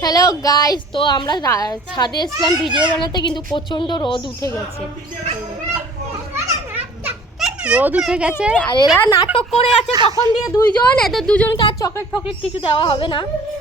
Hello guys, তো আমরা ছাদে এসলাম ভিডিও বানাতে, কিন্তু প্রচণ্ড রোদ উঠে গেছে। রোদ উঠে গেছে আর এরা নাটক করে আছে কখন দিয়ে দুইজন, এদের দুজনকে আর চকলেট ফকলেট কিছু দেওয়া হবে না।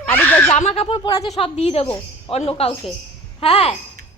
আর এদের জামা কাপড় পরে আছে সব দিয়ে দেবো অন্য কাউকে। হ্যাঁ,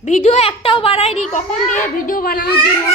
ভিডিও একটাও বানাইনি, কখন দিয়ে ভিডিও বানানোর জন্য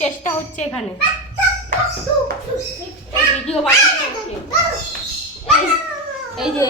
চেষ্টা হচ্ছে এখানে। এই ভিডিও বানাচ্ছে, এই যে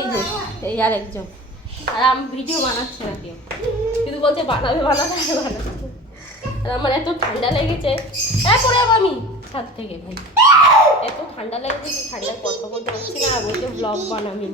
এই আর একজন, আর আমি ভিডিও বানাচ্ছি না কেউ, কিন্তু বলছে বানাবে বানাচ্ছে। আর আমার এত ঠান্ডা লেগেছে, পরে আমি ছাদ থেকে ভাই এত ঠান্ডা লেগেছে, ঠান্ডায় কথা বলতে পারছি না। বলছে ব্লগ বানাবি,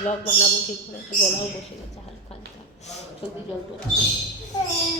ব্লগ বানাবো ঠিক করে, একটু গলাও বসে গেছে হালকা হালকা, সর্দি জল পড়ছে।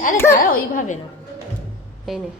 আরে দাঁড়া, ওইভাবে না, এই নে,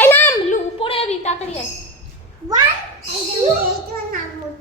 এই নাম উপরে যাবি তাড়াতাড়ি।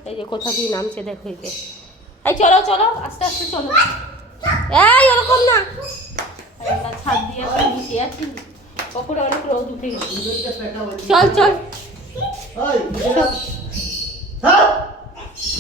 এই যে কোথা দিয়ে নামছে দেখো, এই যে এই চলো চলো আস্তে আস্তে চলো। এই ওরকম না, ছাদ দিয়ে এখন বসে আছি, কখনো অনেক রোদ উঠে গেছে। চল চল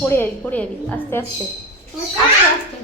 পড়ে যাবি আস্তে আস্তে আস্তে আস্তে।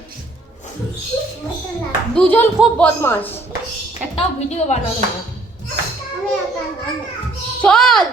দুজন খুব বদমাস, একটাও ভিডিও বানানো না। চল।